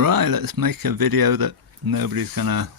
Right, let's make a video that nobody's gonna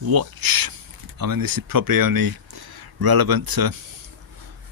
watch. I mean, this is probably only relevant to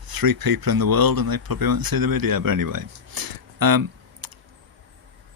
3 people in the world and they probably won't see the video, but anyway.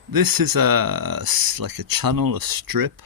This is like a channel, a strip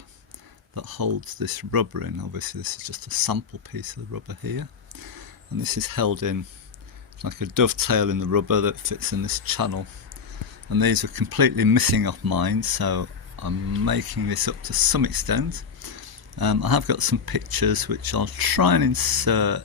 that holds this rubber in. Obviously this is just a sample piece of the rubber here, and this is held in like a dovetail in the rubber that fits in this channel, and these are completely missing off mine, so I'm making this up to some extent. I have got some pictures which I'll try and insert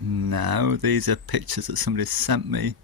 now. These are pictures that somebody sent me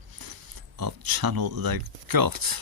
of channel that they've got.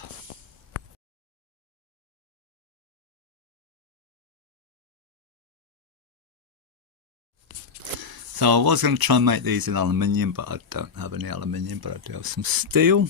So I was going to try and make these in aluminium, but I don't have any aluminium, but I do have some steel,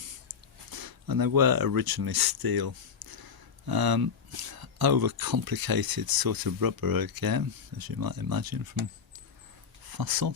and they were originally steel. Overcomplicated sort of rubber again, as you might imagine from Fossil.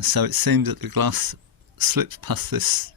So it seems that the glass slips past this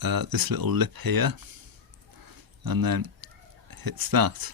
this little lip here and then hits that.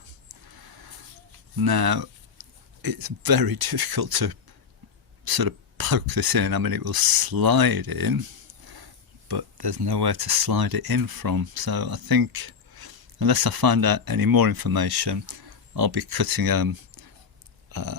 Now it's very difficult to sort of poke this in. I mean, it will slide in, but there's nowhere to slide it in from, so I think unless I find out any more information, I'll be cutting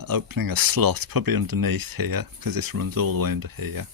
opening a slot probably underneath here, because this runs all the way under here.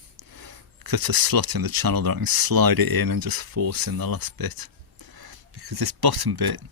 Cut a slot in the channel that I can slide it in and just force in the last bit, because this bottom bit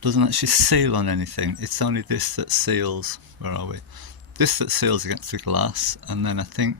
doesn't actually seal on anything. It's only this that seals. Where are we? This that seals against the glass, and then I think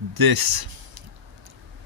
this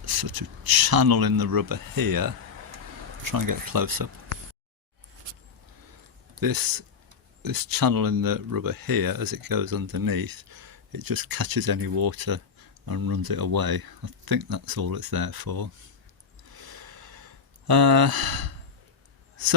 sort of channel in the rubber here. Try and get a close up. This channel in the rubber here, as it goes underneath, it just catches any water and runs it away. I think that's all it's there for. So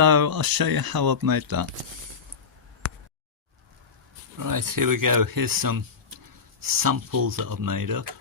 I'll show you how I've made that. Right, here we go. Here's some samples that I've made up.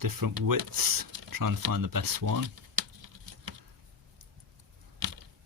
Different widths, trying to find the best one.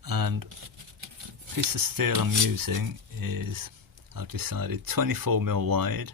And the piece of steel I'm using is, I've decided, 24mm wide,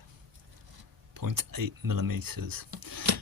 0.8mm.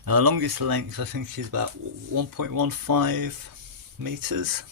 Now the longest length I think is about 1.15 meters,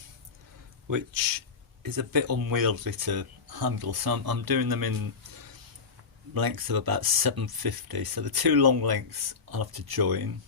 which is a bit unwieldy to handle, so I'm doing them in lengths of about 750. So the 2 long lengths I'll have to join,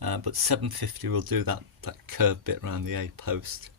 but 750 will do that curved bit around the A post.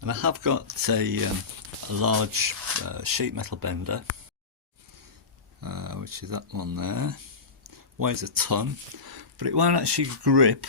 And I have got a large sheet metal bender, which is that one there. Weighs a ton, but it won't actually grip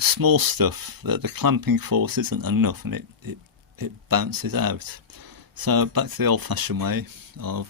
small stuff. The clamping force isn't enough, and it bounces out. So back to the old-fashioned way of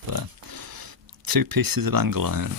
2 pieces of angle iron.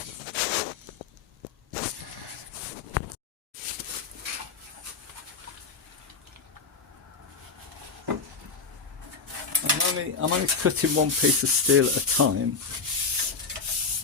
I'm only cutting 1 piece of steel at a time,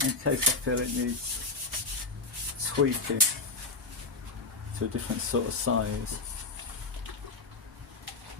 in case I feel it needs tweaking to a different sort of size.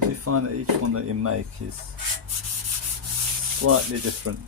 You find that each one that you make is slightly different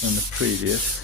than the previous.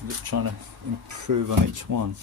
I'm just trying to improve on each one.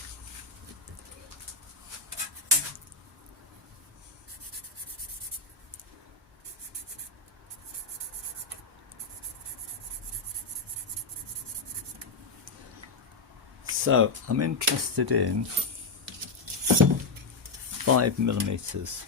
So I'm interested in 5mm.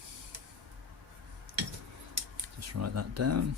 Just write that down.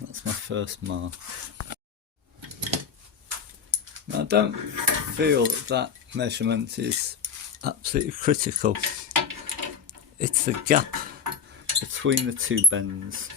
That's my first mark. Now I don't feel that measurement is absolutely critical. It's the gap between the 2 bends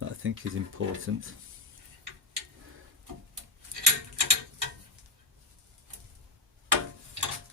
that I think is important.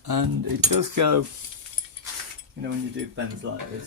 And it does go, you know, when you do bends like this,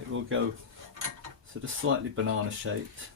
it will go sort of slightly banana shaped,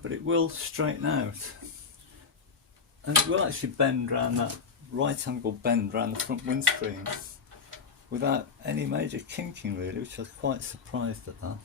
but it will straighten out, and it will actually bend around that right angle bend around the front windscreen without any major kinking really, which I was quite surprised at that.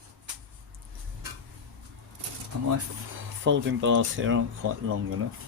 And my folding bars here aren't quite long enough,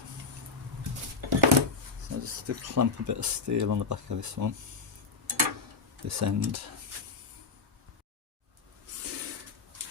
so I'll just clamp a bit of steel on the back of this one, this end.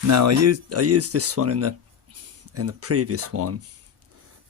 Now I used this one in the previous one,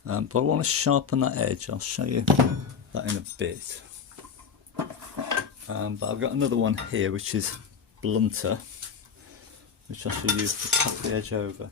but I want to sharpen that edge. I'll show you that in a bit. But I've got another one here which is blunter, which I shall use to cut the edge over.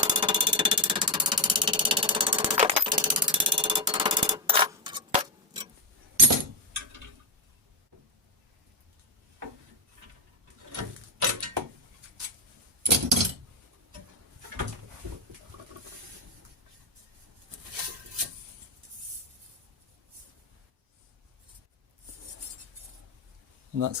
And that's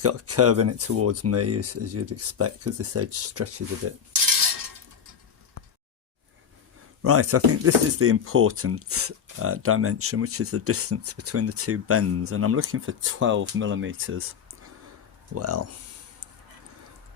got a curve in it towards me, as you'd expect, because this edge stretches a bit. Right, I think this is the important dimension, which is the distance between the two bends, and I'm looking for 12mm. Well,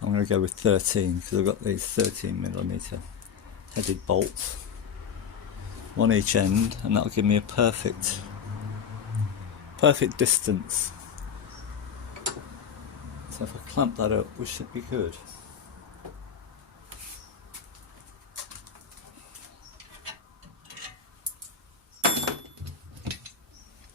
I'm going to go with 13 because I've got these 13mm headed bolts, one each end, and that'll give me a perfect distance. So if I clamp that up, we should be good.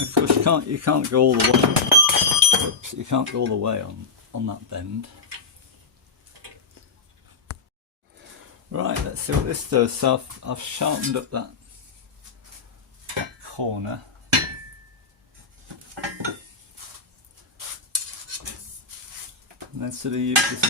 Of course, you can't go all the way. Oops, you can't go all the way on that bend. Right, let's see what this does. So I've sharpened up that corner. And then sort of use this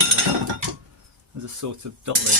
as a sort of dolly.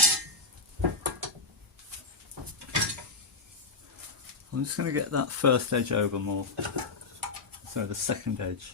I'm just going to get that first edge over more, so the second edge.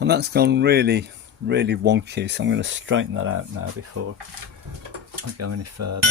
And that's gone really, really wonky, so I'm going to straighten that out now before I go any further.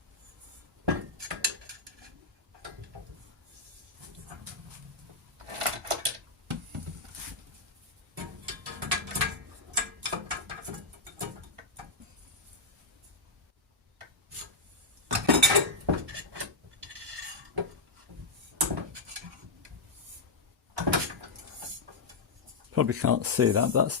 Probably can't see that, but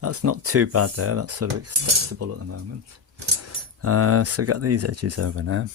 that's not too bad there. That's sort of acceptable at the moment. So get these edges over now.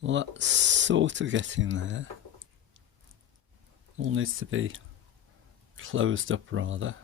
Well, that's sort of getting there. All needs to be closed up rather.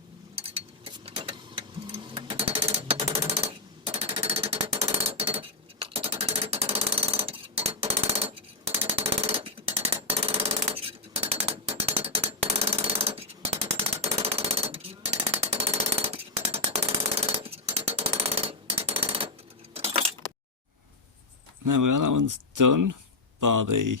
There we are, that one's done, bar the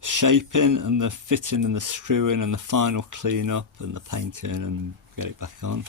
shaping and the fitting and the screwing and the final clean up and the painting and get it back on.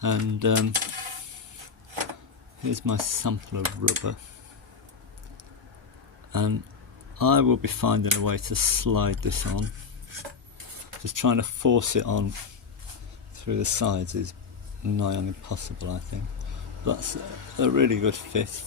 And here's my sample of rubber, and I will be finding a way to slide this on. Just trying to force it on through the sides is nigh on impossible, I think. That's a really good fit.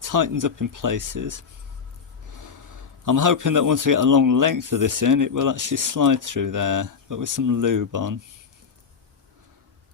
Tightens up in places. I'm hoping that once we get a long length of this in, it will actually slide through there, but with some lube on,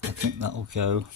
I think that'll go.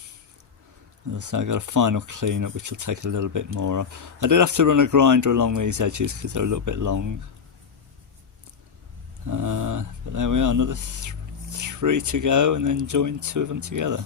So I've got a final clean up which will take a little bit more off. I did have to run a grinder along these edges because they're a little bit long. But there we are, another three to go, and then join two of them together.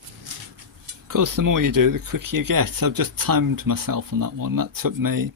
Of course, the more you do, the quicker you get. I've just timed myself on that one. That took me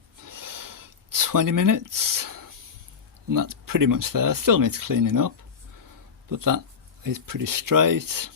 20 minutes, and that's pretty much there. Still needs cleaning up, but that is pretty straight,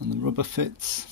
and the rubber fits.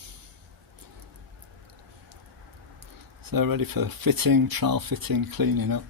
So ready for fitting, trial fitting, cleaning up.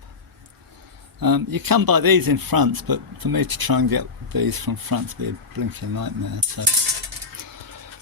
You can buy these in France, but for me to try and get these from France would be a blinking nightmare. So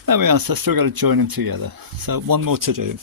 there we are, so I've still got to join them together. So one more to do.